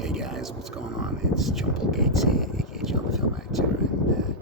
Hey guys, what's going on? It's John Paul Gates here, aka John the Film Actor, and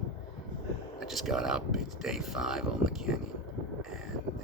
I just got up. It's day 5 on the canyon,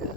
and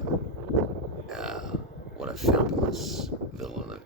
what a fabulous villa that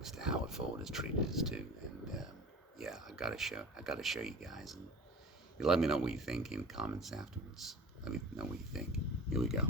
Mr. Howard Ford has treated us to. And yeah, I gotta show you guys, and you let me know what you think in comments afterwards. Let me know what you think. Here we go.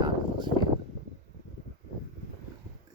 Fabulous view.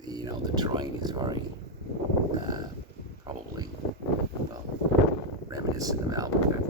You know, the terrain is very probably, well, reminiscent of Albuquerque.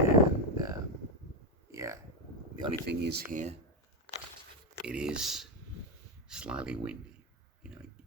And yeah, the only thing is here, it is slightly windy,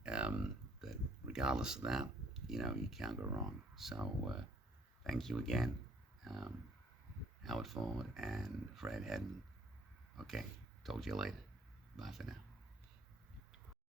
but regardless of that, you can't go wrong. So thank you again, Howard Ford and Fred Hedman. Okay, talk to you later. Bye for now.